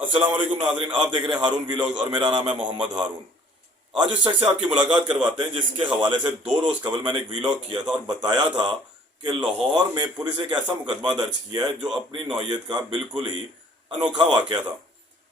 अस्सलाम वालेकुम नाजरीन, आप देख रहे हैं हारून वीलॉग्स और मेरा नाम है मोहम्मद हारून। आज उस शख्स से आपकी मुलाकात करवाते हैं जिसके हवाले से 2 रोज कबल मैंने एक वीलॉग किया था और बताया था कि लाहौर में पुलिस एक ऐसा मुकदमा दर्ज किया है जो अपनी नौयत का बिल्कुल ही अनोखा वाकया था।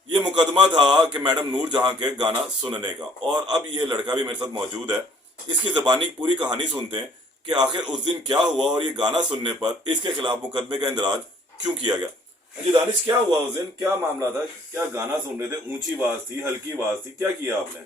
ये मुकदमा था कि मैडम नूर जहां के गाना सुनने का, और अब ये लड़का भी मेरे साथ मौजूद है। इसकी जबानी पूरी कहानी सुनते हैं कि आखिर उस दिन क्या हुआ और ये गाना सुनने पर इसके खिलाफ मुकदमे का इंदराज क्यों किया गया। जी दानिश, क्या हुआ उस दिन, क्या मामला था, क्या गाना सुन रहे थे, ऊंची आवाज थी, हल्की आवाज थी, क्या किया आपने?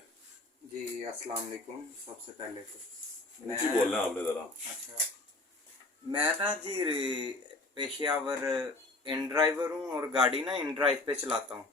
जी अस्सलाम वालेकुम। सबसे पहले तो ऊंची बोलना है आपने जरा। अच्छा, मैं ना जी पेशेवर इन ड्राइवर हूँ और गाड़ी ना इन ड्राइव पे चलाता हूँ।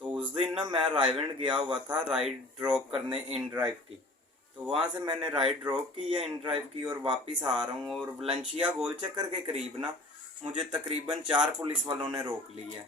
तो उस दिन ना मैं रायगंज गया हुआ था राइड ड्रॉप करने इन ड्राइव की। तो वहाँ से मैंने राइड ड्रॉप की है इन ड्राइव की और वापस आ रहा हूँ और वलंशिया गोल चक्कर के करीब ना मुझे तकरीबन 4 पुलिस वालों ने रोक ली है।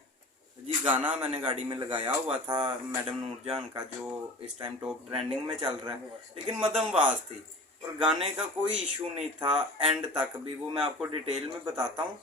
जी गाना मैंने गाड़ी में लगाया हुआ था मैडम नूरजहान का, जो इस टाइम टॉप ट्रेंडिंग में चल रहा है, लेकिन मदम आवाज थी और गाने का कोई इशू नहीं था एंड तक भी। वो मैं आपको डिटेल में बताता हूँ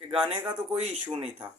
कि गाने का तो कोई इशू नहीं था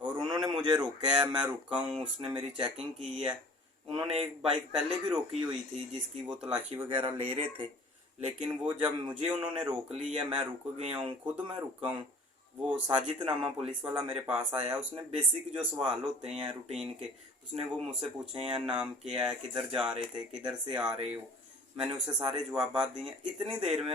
और उन्होंने मुझे रोका है, मैं रुका हूँ, उसने मेरी चेकिंग की है। उन्होंने एक बाइक पहले भी रोकी हुई थी जिसकी वो तलाशी वगैरह ले रहे थे, लेकिन वो जब मुझे उन्होंने रोक ली है, मैं रुक गया हूँ, खुद मैं रुका हूँ। वो साजिद नामा पुलिस वाला मेरे पास आया, उसने बेसिक जो सवाल होते हैं रूटीन के, उसने वो मुझसे पूछे हैं नाम क्या है, किधर जा रहे थे, किधर से आ रहे हो। मैंने उसे सारे जवाब दिए। इतनी देर में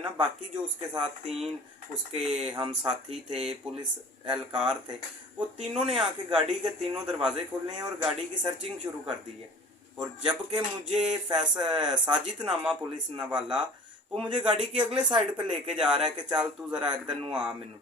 ना बाकी जो उसके साथ 3 उसके हम साथी थे, पुलिस एहलकार थे, वो तीनों ने आके गाड़ी के तीनों दरवाजे खोले हैं और गाड़ी की सर्चिंग शुरू कर दी है। और जबकि मुझे साजिद नामा पुलिस वाला वो मुझे गाड़ी की अगले साइड पे लेके जा रहा है कि चल तू जरा इधर नु आ। मैनू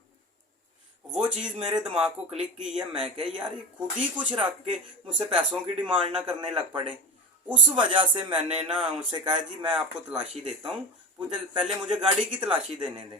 वो चीज़ मेरे दिमाग को क्लिक की है। मैं कह यार ये खुद ही कुछ रख के मुझसे पैसों की डिमांड ना करने लग पड़े। उस वजह से मैंने ना उनसे कहा जी मैं आपको तलाशी देता हूँ, पहले मुझे गाड़ी की तलाशी देने दें।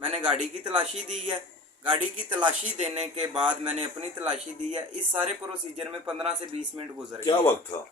मैंने गाड़ी की तलाशी दी है। गाड़ी की तलाशी देने के बाद मैंने अपनी तलाशी दी है। इस सारे प्रोसीजर में 15 से 20 मिनट गुजर गए। क्या वक्त था?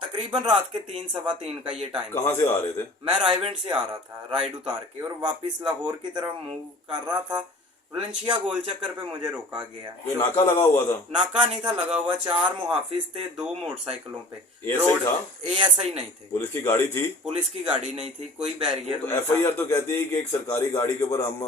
तकरीबन रात के 3 सवा 3 का ये टाइम। कहाँ से आ रहे थे? मैं रायगंज से आ रहा था राइड उतार के और वापस लाहौर की तरफ मूव कर रहा था। वलेंशिया गोल चक्कर पे मुझे रोका गया। ये नाका लगा हुआ था? नाका नहीं था लगा हुआ, 4 मुहाफिज थे 2 मोटरसाइकिलों पे। एएसआई था? एएसआई नहीं थे। पुलिस की गाड़ी थी? पुलिस की गाड़ी नहीं थी, कोई बैरियर तो नहीं था। एफआईआर तो कहती है कि एक सरकारी गाड़ी के ऊपर हम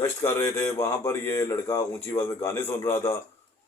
गश्त कर रहे थे, वहां पर ये लड़का ऊंची आवाज में गाने सुन रहा था,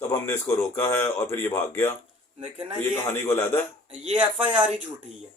तब हमने इसको रोका है और फिर ये भाग गया। देखें ना, तो ये कहानी को अलग है। ये एफआईआर ही झूठी है।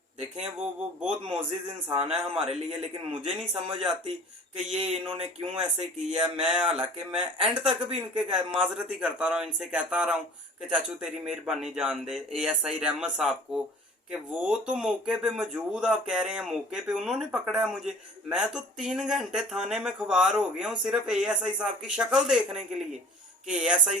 देखें वो बहुत मोअज़्ज़िज़ इंसान है हमारे लिए, लेकिन मुझे नहीं समझ आती कि ये इन्होंने क्यों ऐसे किया। मैं हालांकि मैं एंड तक भी इनके माजरत ही करता रहा हूँ, इनसे कहता रहा हूँ कि चाचू तेरी मेहरबानी जान दे एएसआई रहमत साहब को कि वो तो मौके पे मौजूद, आप कह रहे हैं मौके पे उन्होंने पकड़ा है मुझे। मैं तो 3 घंटे थाने में खबार हो गया हूँ सिर्फ एएसआई साहब की शक्ल देखने के लिए कि एएसआई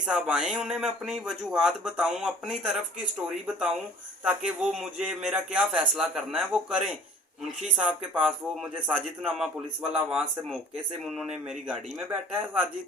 साहब आए, उन्हें मैं अपनी वजूहात बताऊं, अपनी तरफ की स्टोरी बताऊं, ताकि वो मुझे मेरा क्या फैसला करना है वो करें। मुंशी साहब के पास वो मुझे साजिद नामा पुलिस वाला वहां से मौके से उन्होंने मेरी गाड़ी में बैठा है साजिद,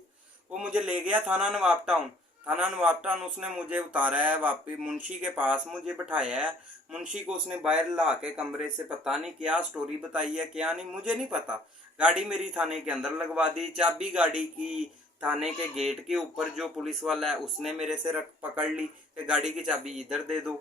वो मुझे ले गया थाना नवाब टाउन। थाना नवाब टाउन उसने मुझे उतारा है वापिस मुंशी के पास मुझे बिठाया है। मुंशी को उसने बाहर ला के कमरे से पता नहीं क्या स्टोरी बताई है क्या नहीं, मुझे नहीं पता। गाड़ी मेरी थाने के अंदर लगवा दी, चाबी गाड़ी की थाने के गेट के ऊपर जो पुलिस वाला है उसने मेरे से पकड़ ली कि गाड़ी की चाबी इधर दे दो।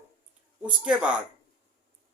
उसके बाद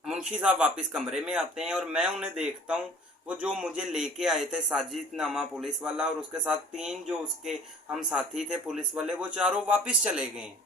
मुंशी साहब वापस कमरे में आते हैं और मैं उन्हें देखता हूँ, वो जो मुझे लेके आए थे साजिद नामा पुलिस वाला और उसके साथ 3 जो उसके हम साथी थे पुलिस वाले, वो चारों वापस चले गए हैं।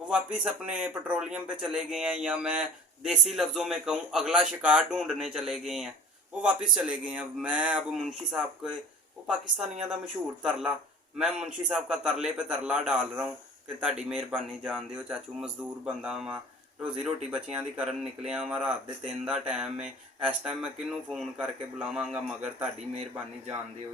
वो वापस अपने पेट्रोलियम पे चले गए हैं, या मैं देसी लफ्जों में कहूँ अगला शिकार ढूंढने चले गए हैं। वो वापस चले गए हैं। मैं अब मुंशी साहब के वो पाकिस्तानियों का मशहूर तरला, मैं मुंशी साहब का तरले पे तरला डाल रहा हूँ कि ताड़ी मेहरबानी जान दियो चाचू, मजदूर बंदा वा, रोजी रोटी बच्चियां दी करन निकलिया वा, रात दे 3 दा टाइम है, इस टाइम मैं किनू फोन करके बुलावांगा मगर ताड़ी मेहरबानी जान दियो।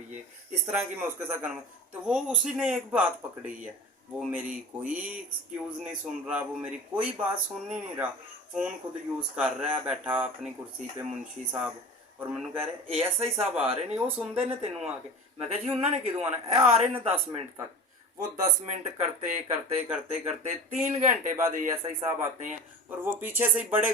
ये इस तरह की मैं उसके साथ करना। तो वो उसी ने एक बात पकड़ी है, वो मेरी कोई एक्सक्यूज नहीं सुन रहा, वो मेरी कोई बात सुन ही नहीं रहा, फोन खुद यूज कर रहा है बैठा अपनी कुर्सी पे मुंशी साहब। और मैनू कह रहे एएसआई साहब आ रहे नहीं, वो सुनते ने तेनू आके। मैं कहा जी उन्होंने किदों आना है, आ रहे ने 10 मिनट तक। वो 10 मिनट करते करते करते करते 3 घंटे बाद एएसआई साहब आते हैं और वो पीछे से ही बड़े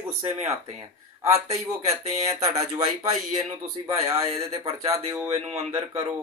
गुस्से में आते हैं। आते ही वो कहते हैं ਤੁਹਾਡਾ ਜਵਾਈ ਭਾਈ ਇਹਨੂੰ ਤੁਸੀਂ ਭਾਇਆ ਇਹਦੇ ਤੇ ਪਰਚਾ ਦਿਓ, ਇਹਨੂੰ ਅੰਦਰ करो।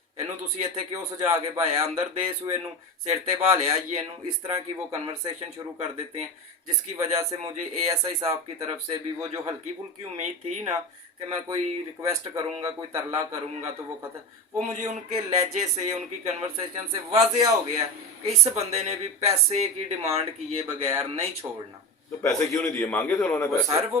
ਇਹਨੂੰ ਤੁਸੀਂ ਇੱਥੇ ਕਿਉਂ ਸਜਾ ਕੇ ਪਾਇਆ अंदर दे सु ਇਹਨੂੰ सिर ते बहा लिया ये ਇਹਨੂੰ इस तरह की वो कन्वर्सेशन शुरू कर देते हैं, जिसकी वजह से मुझे एएसआई साहब की तरफ से भी वो जो हल्की फुल्की उम्मीद थी ना कि मैं कोई रिक्वेस्ट करूंगा, कोई तरला करूंगा तो वो खत्म, वो मुझे उनके लहजे से, उनकी कन्वर्सेशन से वाज़ेह हो गया कि इस बंदे ने भी पैसे की डिमांड किए बगैर नहीं छोड़ना। तो पैसे क्यों नहीं दिए? मांगे थे उन्होंने पैसे? सर वो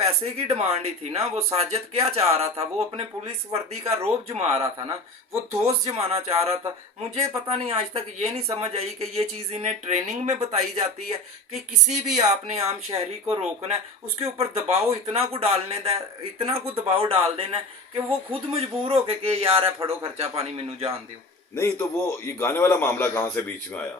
पैसे की डिमांड ही थी ना। वो साजिद क्या चाह रहा था, वो अपने पुलिस वर्दी का रोब जमा रहा था ना, वो दोस्त जमाना चाह रहा था। मुझे पता नहीं, आज तक ये नहीं समझ आई कि ये चीज़ इन्हें ट्रेनिंग में बताई जाती है कि किसी भी आपने आम शहरी को रोकना है, उसके ऊपर दबाव इतना को डालने दा, इतना को दबाव डाल देना है कि वो खुद मजबूर हो के यार है फड़ो खर्चा पानी मैनू जान दो। नहीं तो वो ये गाने वाला मामला कहाँ से बीच में आया?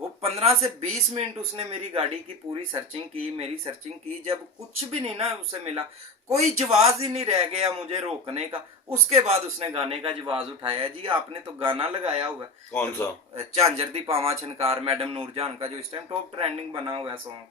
वो 15 से 20 मिनट उसने मेरी गाड़ी की पूरी सर्चिंग की, मेरी सर्चिंग की, जब कुछ भी नहीं ना उसे मिला, कोई जवाब ही नहीं रह गया मुझे रोकने का, उसके बाद उसने गाने का जवाब उठाया। जी आपने तो गाना लगाया हुआ है। कौन सा? झांझर दी पावा छनकार मैडम नूरजहान का, जो इस टाइम टॉप ट्रेंडिंग बना हुआ है सॉन्ग।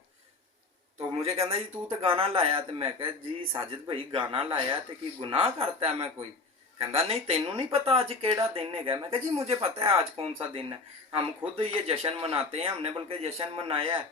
तो मुझे कहता जी तू तो गाना लाया, तो मैं कहा जी साजिद भाई गाना लाया तो की गुनाह करता है मैं कोई? कहता नहीं तेनू नहीं पता आज केड़ा दिन है? मैं कहा जी मुझे पता है आज कौन सा दिन है, हम खुद ये जश्न मनाते हैं, हमने बल्कि जश्न मनाया है,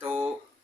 तो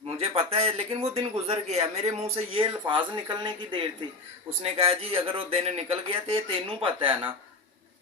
मुझे पता है, लेकिन वो दिन गुजर गया, मेरे मुंह से ये अल्फाज निकलने की देर थी। उसने कहा जी अगर वो दिन निकल गया तो ये तेनू पता है ना,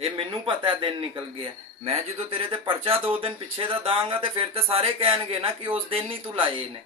ये मैनू पता है दिन निकल गया। मैं जो तेरे ते परचा 2 दिन पिछे दा दांगा तो फिर तो सारे कहनगे ना कि उस दिन ही तू लाए ने।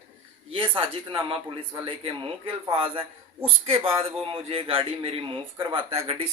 ये साजिदनामा पुलिस वाले के मुंह के अल्फाज हैं। उसके बाद वो मुझे गाड़ी मेरी मूव करवाता है, गड्डी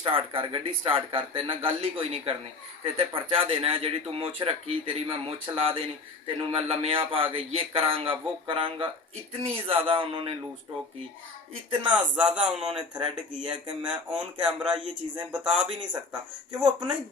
स्टार्ट करते ना गल ही कोई नहीं करनी, ते परचा देना है, जेड़ी तू मुछ रखी तेरी मैं मुछ ला देनी, तेनू मैं लम्या पा के ये करांगा वो करांगा। इतनी ज़्यादा उन्होंने लूज टॉक की, इतना ज़्यादा उन्होंने थ्रेड किया कि मैं ऑन कैमरा ये चीज़ें बता भी नहीं सकता कि वो अपना ही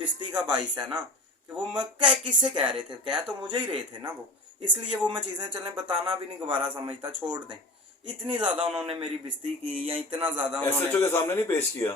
बिस्ती का बाइस है ना, कि वो मैं किससे कह रहे थे, कह तो मुझे ही रहे थे ना वो, इसलिए वो मैं चीज़ें चले बताना भी नहीं गवारा समझता, छोड़ दें। इतनी ज्यादा उन्होंने मेरी बिस्ती की, या इतना ज्यादा एसएचओ के सामने नहीं पेश किया?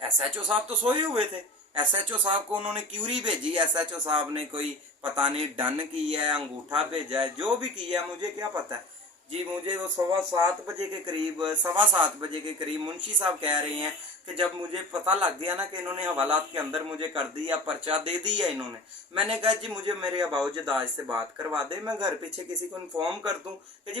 एसएचओ साहब तो सोए हुए थे। एसएचओ साहब को उन्होंने क्यूरी भेजी, एसएचओ साहब ने कोई पता नहीं डन किया है, अंगूठा भेजा है, जो भी किया मुझे क्या पता है जी। मुझे वो 7:15 बजे के करीब, 7:15 बजे के करीब मुंशी साहब कह रहे हैं कि जब मुझे पता लग गया ना कि इन्होंने हवालात के अंदर मुझे कर दिया, पर्चा दे दिया इन्होंने, मैंने कहा जी मुझे मेरे अबाउजदाज से बात करवा दे, मैं घर पीछे किसी को इन्फॉर्म कर दूं कि जी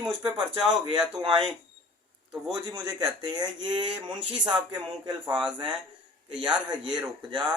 मुझ पर पर्चा हो गया तो आए। तो वो जी मुझे कहते हैं, ये मुंशी साहब के मुंह के अल्फाज हैं कि यार ये रुक जा,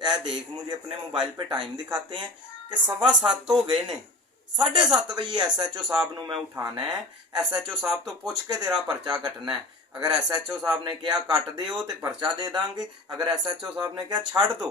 ऐ देख, मुझे अपने मोबाइल पे टाइम दिखाते हैं कि 7:15 हो गए ने, 7:30 बजे एसएचओ साहब नू मैं उठाना है, एसएचओ साहब तो पूछ के तेरा पर्चा कटना है। अगर एसएचओ साहब ने कहा कट दो तो पर्चा दे देंगे, अगर एसएचओ साहब ने कहा छड़ दो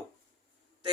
तो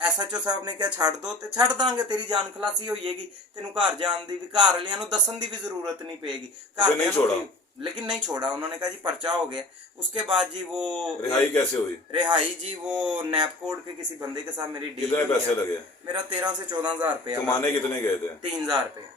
एसएचओ साहब ने कहा छड़ दो तो छड़ दांगे, तेरी जान खलासी हो जाएगी, तेनू घर जान दी भी, घर वालियां नू दसन दी भी जरूरत नहीं पेगी। घर नहीं छोड़ा, लेकिन नहीं छोड़ा, उन्होंने कहा जी पर्चा हो गया। उसके बाद जी वो रिहाई कैसे हुई? रिहाई जी वो नैप कोड के किसी बंदे के साथ मेरी डील। कितने पैसे लगे? मेरा 13 से 14,000 रुपया। कमाने कितने गए थे? 3,000 रुपया।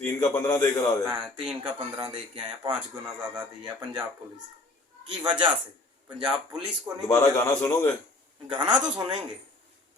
3 का 15 देकर आ गए? हाँ 3 का 15 दे के आया, 5 गुना ज्यादा दिया पंजाब पुलिस की वजह से। पंजाब पुलिस को नहीं। दोबारा गाना सुनोगे? गाना तो सुनेंगे,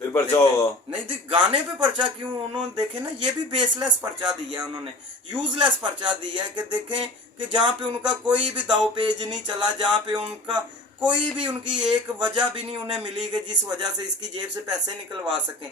फिर पर्चा होगा। नहीं गाने पे पर्चा क्यों? उन्होंने देखे ना, ये भी बेसलेस पर्चा दिया है उन्होंने, यूजलेस पर्चा दिया है कि देखें कि जहाँ पे उनका कोई भी दाव पेज नहीं चला, जहाँ पे उनका कोई भी, उनकी एक वजह भी नहीं उन्हें मिली कि जिस वजह से इसकी जेब से पैसे निकलवा सकें,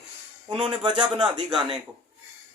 उन्होंने वजह बना दी गाने को।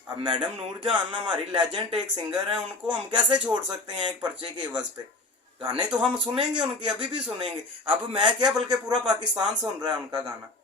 अब मैडम नूरजहान हमारी लेजेंड एक सिंगर है, उनको हम कैसे छोड़ सकते हैं एक पर्चे के एवज पे? गाने तो हम सुनेंगे उनके, अभी भी सुनेंगे। अब मैं क्या, बल्कि पूरा पाकिस्तान सुन रहा है उनका गाना।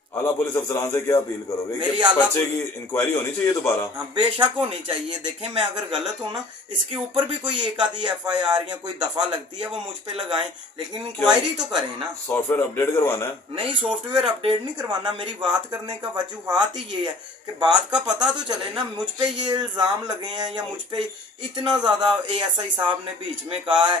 आला पुलिस अफसरान से क्या अपील करोगे? मेरी पर्चे की इंक्वायरी होनी चाहिए दोबारा। हाँ बेशक होनी चाहिए। देखें मैं अगर गलत हूँ ना, इसके ऊपर भी कोई एक आधी एफआईआर या कोई दफा लगती है वो मुझ पे लगाएं, लेकिन इंक्वायरी तो करें ना। सॉफ्टवेयर अपडेट करवाना है? नहीं, सॉफ्टवेयर अपडेट नहीं करवाना। मेरी बात करने का वजूहात ही ये है कि बात का पता तो चले ना, मुझ पे ये इल्जाम लगे हैं या मुझ पे इतना ज्यादा। एएसआई साहब ने बीच में कहा है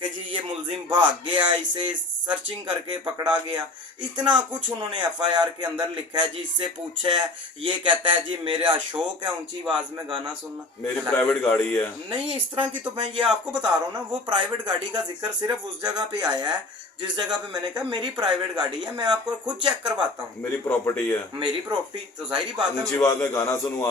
कि जी ये मुलजिम भाग गया, इसे सर्चिंग करके पकड़ा गया, इतना कुछ उन्होंने एफआईआर के अंदर लिखा है जी। इससे पूछा है, ये कहता है जी मेरा शौक है ऊंची आवाज में गाना सुनना, मेरी प्राइवेट गाड़ी है। नहीं इस तरह की तो मैं ये आपको बता रहा हूँ ना, वो प्राइवेट गाड़ी का जिक्र सिर्फ उस जगह पे आया है जिस जगह पे मैंने कहा मेरी प्राइवेट गाड़ी है, मैं आपको खुद चेक करवाता हूँ। मेरी प्रॉपर्टी है। मेरी प्रॉपर्टी तो जाहिर बात है, ऊंची आवाज में गाना सुनूं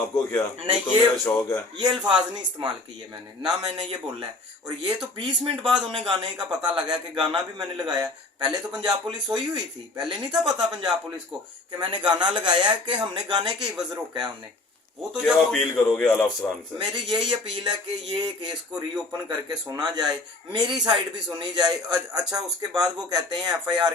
आपको क्या? नहीं, तो मेरा शौक है। ये अल्फाज नहीं इस्तेमाल किए मैंने, ना मैंने ये बोला है। और ये तो 20 मिनट बाद उन्हें गाने का पता लगा कि गाना भी मैंने लगाया। पहले तो पंजाब पुलिस सोई हुई थी, पहले नहीं था पता पंजाब पुलिस को कि मैंने गाना लगाया है, कि हमने गाने के इवज रोका है उन्हें। वो तो क्या जब अपील करोगे आला अफसरान से? मेरी यही अपील है कि ये केस को रीओपन करके सुना जाए, मेरी साइड भी सुनी जाए। अच्छा, उसके बाद वो कहते हैं एफआईआर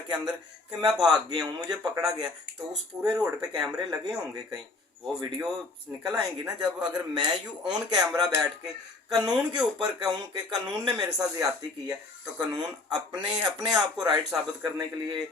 के अंदर कि मैं भाग गया हूँ, मुझे पकड़ा गया, तो उस पूरे रोड पे कैमरे लगे होंगे कहीं, वो वीडियो निकल आएंगी ना जब। अगर मैं यू ऑन कैमरा बैठ के कानून के ऊपर कहूँ कि कानून ने मेरे साथ ज्यादती की है, तो कानून अपने अपने आप को राइट साबित करने के लिए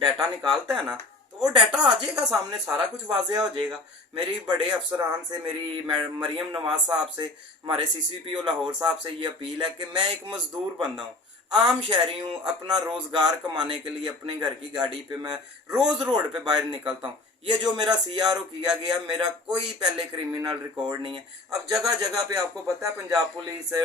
डाटा निकालता है ना, तो वो डाटा आ जाएगा सामने, सारा कुछ वाज़ेह हो जाएगा। मेरी बड़े अफसरान से, मेरी मरियम नवाज साहब से, हमारे सीसीपीओ लाहौर साहब से ये अपील है कि मैं एक मजदूर बंदा हूँ, आम शहरी हूँ, अपना रोजगार कमाने के लिए अपने घर की गाड़ी पे मैं रोज रोड पे बाहर निकलता हूँ। ये जो मेरा सीआरओ किया गया, मेरा कोई पहले क्रिमिनल रिकॉर्ड नहीं है। अब जगह जगह पे आपको पता है पंजाब पुलिस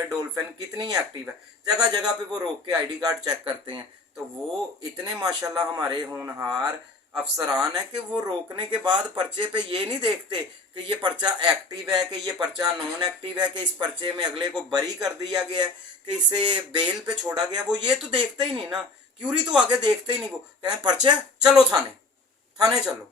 डॉल्फिन कितनी एक्टिव है, जगह जगह पे वो रोक के आईडी कार्ड चेक करते हैं। तो वो इतने माशाल्लाह हमारे होनहार अफसरान है कि वो रोकने के बाद पर्चे पे ये नहीं देखते कि ये पर्चा एक्टिव है, कि ये पर्चा नॉन एक्टिव है, कि इस पर्चे में अगले को बरी कर दिया गया है, कि इसे बेल पे छोड़ा गया। वो ये तो देखते ही नहीं ना, क्यूरी तो आगे देखते ही नहीं। वो कहें पर्चा चलो थाने चलो,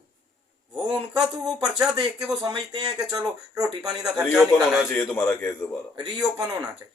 वो उनका तो वो पर्चा देख के वो समझते हैं कि चलो रोटी पानी का खर्चा रीओपन निकालना होना है। चाहिए तुम्हारा केस दोबारा, रीओपन होना चाहिए।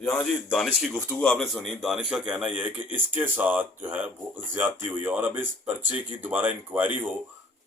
यहाँ जी दानिश की गुफ्तगू आपने सुनी। दानिश का कहना यह है कि इसके साथ जो है वो ज्यादती हुई है और अब इस पर्चे की दोबारा इंक्वायरी हो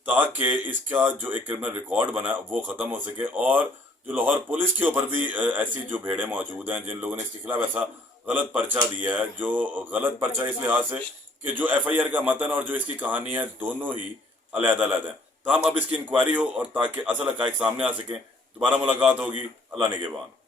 ताकि इसका जो एक क्रिमिनल रिकॉर्ड बना वो खत्म हो सके। और जो लाहौर पुलिस के ऊपर भी ऐसी जो भेड़ें मौजूद हैं जिन लोगों ने इसके खिलाफ ऐसा गलत पर्चा दिया है, जो गलत पर्चा इस लिहाज से कि जो एफआईआर का मतन और जो इसकी कहानी है दोनों ही अलग-अलग हैं। ताहम अब इसकी इंक्वायरी हो और ताकि असल हक़ाइक़ सामने आ सकें। दोबारा मुलाकात होगी। अल्लाह निगहबान।